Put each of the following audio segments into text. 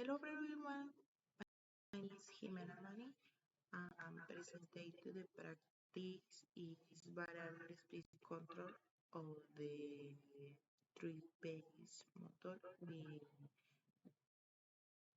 Hello everyone, my name is Jimena Mani. Presented to the practice is variable speed control of the three-phase motor with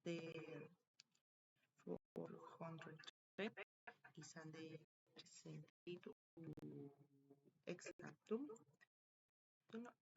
the 400 rep is on the presented to example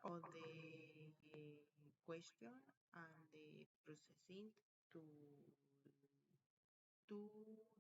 of the question and the processing to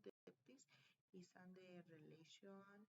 the practice is on the relation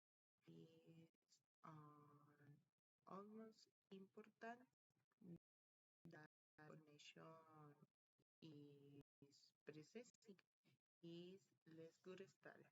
is almost important that connection is processing is let's get started.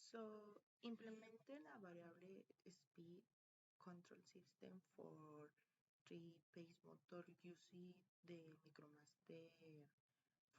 So implementing a variable speed control system for three-phase motor using the Micromaster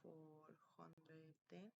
410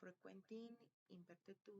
frequenting inverted to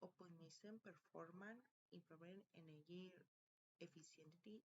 optimizing performance, improving energy efficiency,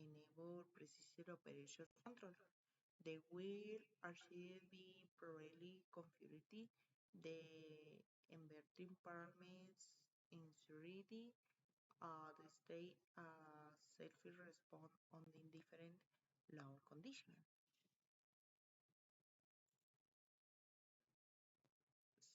enable precise operation control. The will RCD properly configured the inverting parameters in security, the state self-respond on the different load conditions.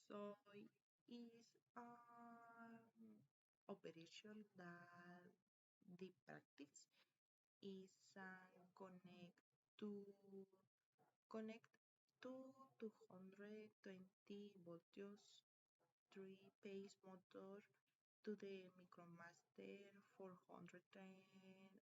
So is operation that the practice is to connect to 220 volts three-phase motor to the Micromaster 410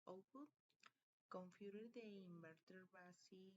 output, configure the inverter basic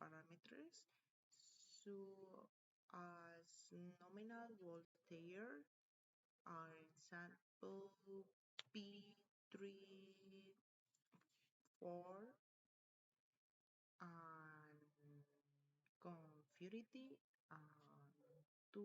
parameters so as nominal voltage are example P3 4 and configurity to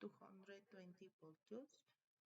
220 volts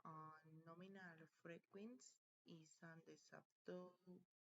and nominal frequency is on the subto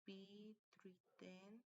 P310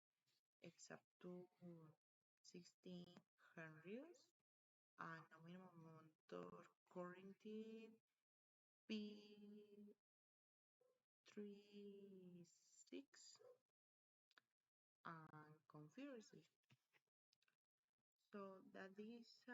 except to 16 hertz and nominal motor current P36 and configuracy. So that is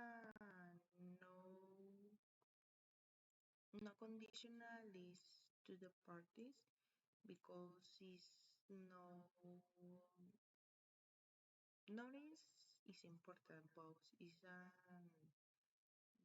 no conditional list to the parties because it's is important but is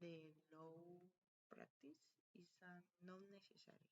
the low practice is not necessary.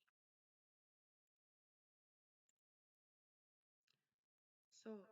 So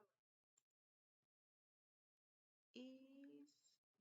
is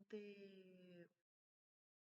the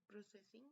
processing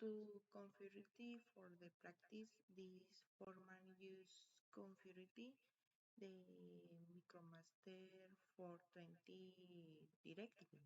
to configurity for the practice this formal use configurity the Micromaster 420 directly.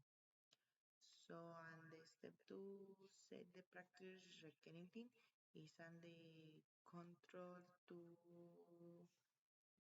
So and the step to set the practice recurring is on the control to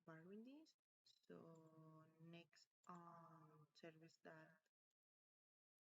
variables. So next service that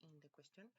in the question,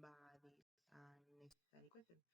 but it's a necessary question.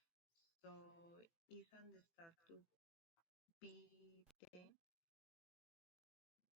So is on the start to be 10,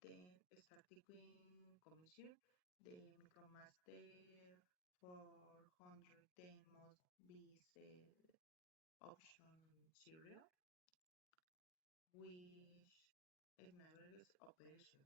then starting with commission, the Micromaster 410 must be set option 0, which enables operation.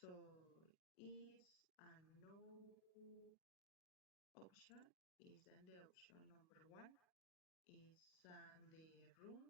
So is a no option is in the option number 1 is the room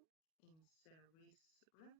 in service room.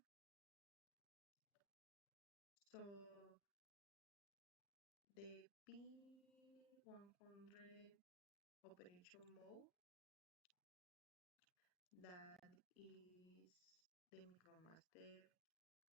So the P100 operation mode that is the Micromaster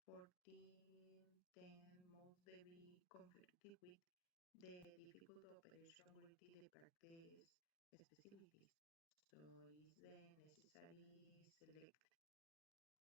1410 must be configured with the difficult operation with the practice specificities. So is the necessary select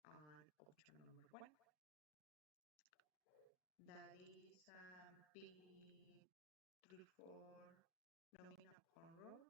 an option before nominal control,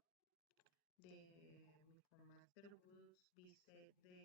the MicroMaster will visit the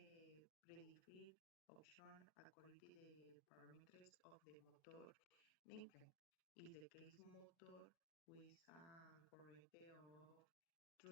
predefined option according to the parameters of the motor nameplate. Is the case motor with a current of 3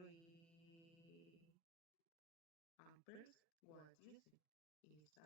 amperes was used. Is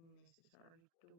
necessary to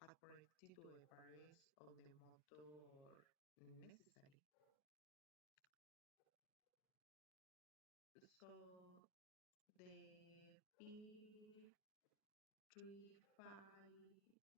according to the values of the motor necessary. So the P35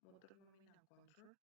motor nominal control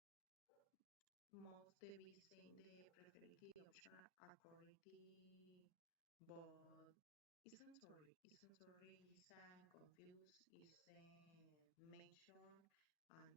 must be seen the preferred option according to but isn't sorry isn't confused isn't mentioned and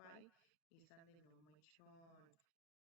5 isn't denomination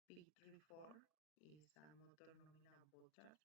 P34 is a motor nominal voltage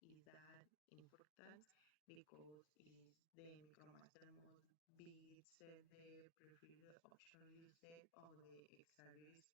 is that important because is the MicroMaster must be set the preferred option used of the exterior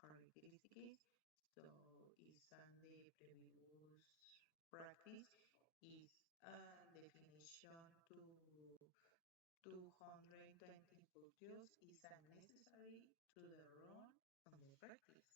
characteristics. So is the previous practice is a definition to 220 volts is unnecessary to the run on the practice.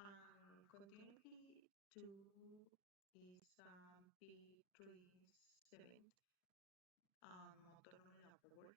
And continuity 2 is P37 and motor nominal power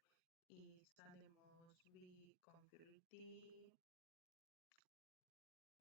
is the must be configured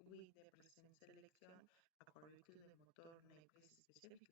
with the present selection according to the motor next specific.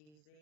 This is the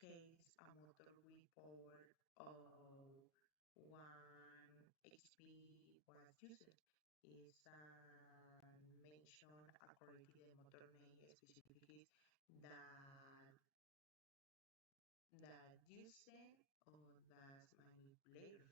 case a motor with power of 1 HP was used. Is mentioned according to the motor name specifics that use or that manipulator.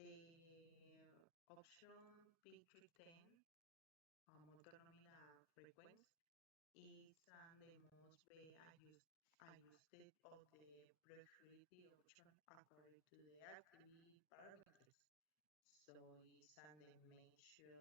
The option P310 motor nominal frequency is the most be adjusted of the preferred option according to the activity parameters. So is the measure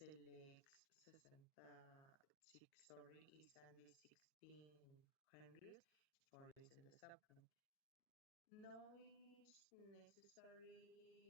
selects 66 sorry is the 1600 for this example. No is necessary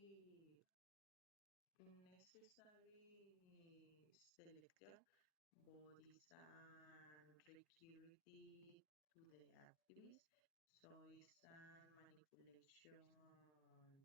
selection bodies and security to the activities. So it's a manipulation and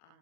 a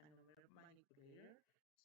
number manipulator.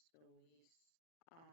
So it's a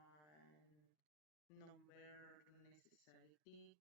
number necessity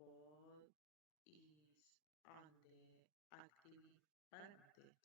but is on the activity parameters.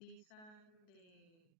These are the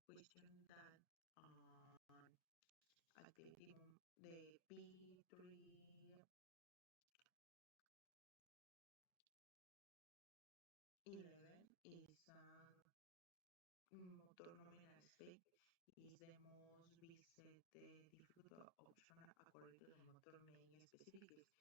questions that activity the P311 is motor nominal spec is the most visited difficult option according to the motor name specifics.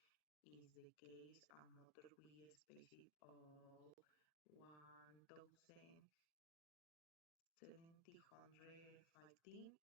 Is the case a motor with specific of 1715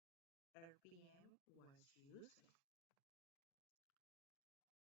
RPM was used.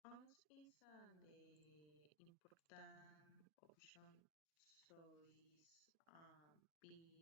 As is the important option, so is P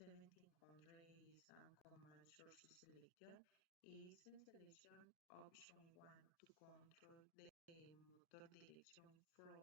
1700 is a command source selection. Is a selection option 1 to control the motor direction from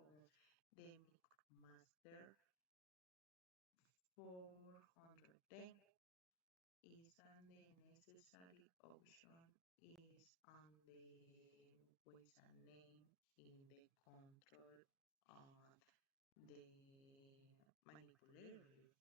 the MicroMaster 410 is the necessary option is on the with a name in the control on the manipulator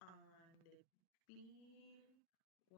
and the P1000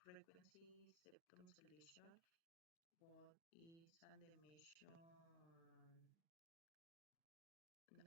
frequency septum selection what is an emission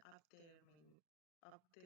after after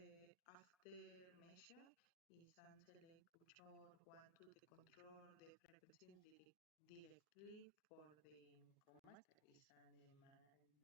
after measure is and select option 1 to the control the frequency directly for the information is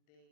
the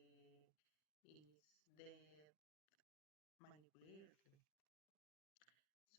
is the manipulated.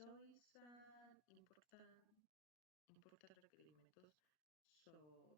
So it's an important requirements. So is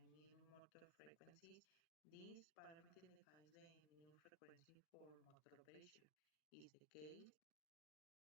minimum motor frequencies. This parameter defines the minimum frequency for motor operation. Is the case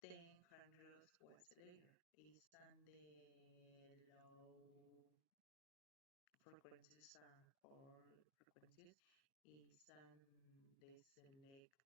10 watts later is on the low frequencies and all frequencies is on the select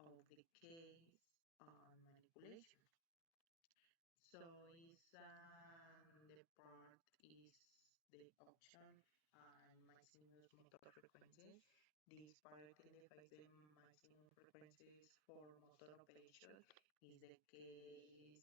of the case on manipulation. So is the part is the option and maximum motor frequencies. This part identifies the maximum frequencies for motor operation. Is the case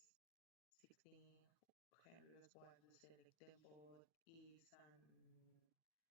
1600 was selected but is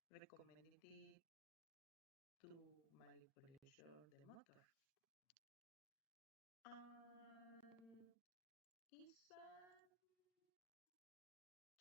recommended to manipulation the motor. And is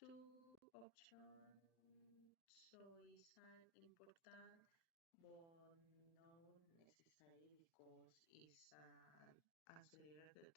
two options, so it's an important but not necessary because it's an accelerated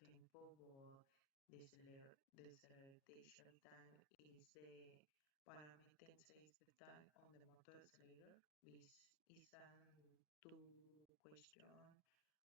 the tempo but deceleration time is the parameter says the time on the motor accelerator. This is an two question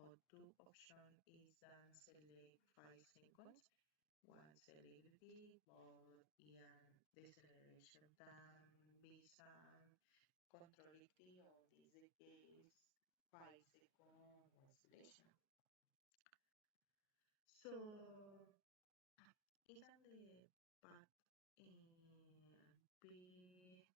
or two option is an select 5 seconds one celebrity ball and deceleration time based on controlity of this case 5 second oscillation. So is on the path in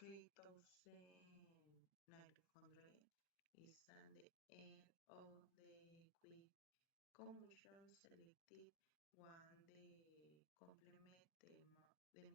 P3900 is on the end of the quick combustion selected one the complement the micromaster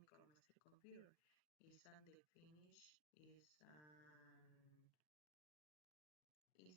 computer is on the finish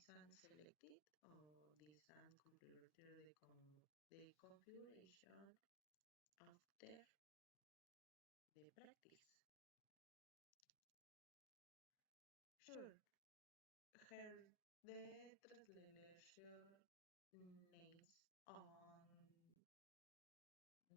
is unselected or this computer the configuration after the practice. Sure, here the translation names on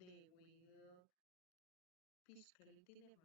the wheel physicality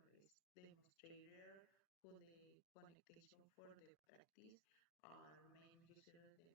demonstrator for the connection for the practice are main user the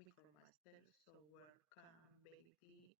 micromaster software can verify we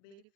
did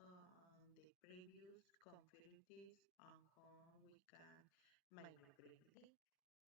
on the previous configurations and how we can manipulate it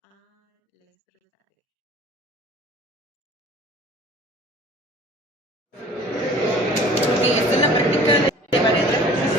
and let's start it. Ok, esta es la práctica de varias ejercicios.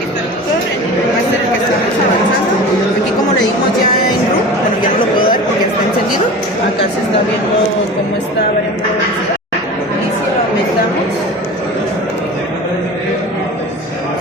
Está el tutor, en el máster en que estamos avanzando. Aquí como le dimos ya en root, bueno ya no lo puedo dar porque está encendido. Acá se está viendo cómo está variando la velocidad. Y si lo aumentamos,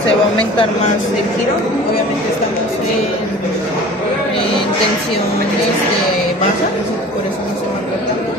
se va a aumentar más el giro. Obviamente estamos en tensión baja, por eso no se marca tanto.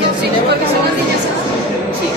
Y así le va a pasar las niñas. Sí,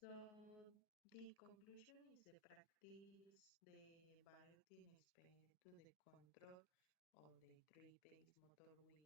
So the conclusion is the practice the variety in Spain to the control of the three-phase motor with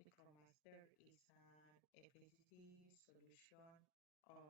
Micromaster is an efficiency solution of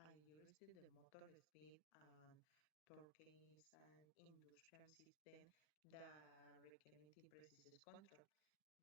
I used the motor speed and torque is an industrial system that requires precise control.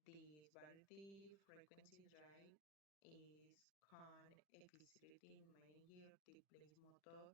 This variety frequency drive is can efficiently manage the place motor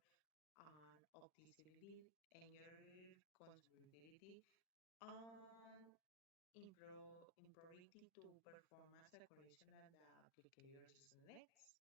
and optimally energy consumptibility and improve to performance accuracy and the applications next.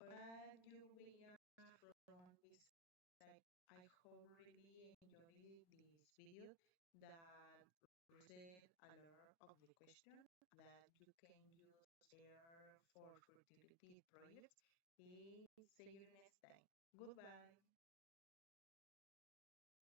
Alright, you we are from this side. I hope really enjoy this video that reset a lot of the question that you can use here for fertility projects. See you next time. Goodbye.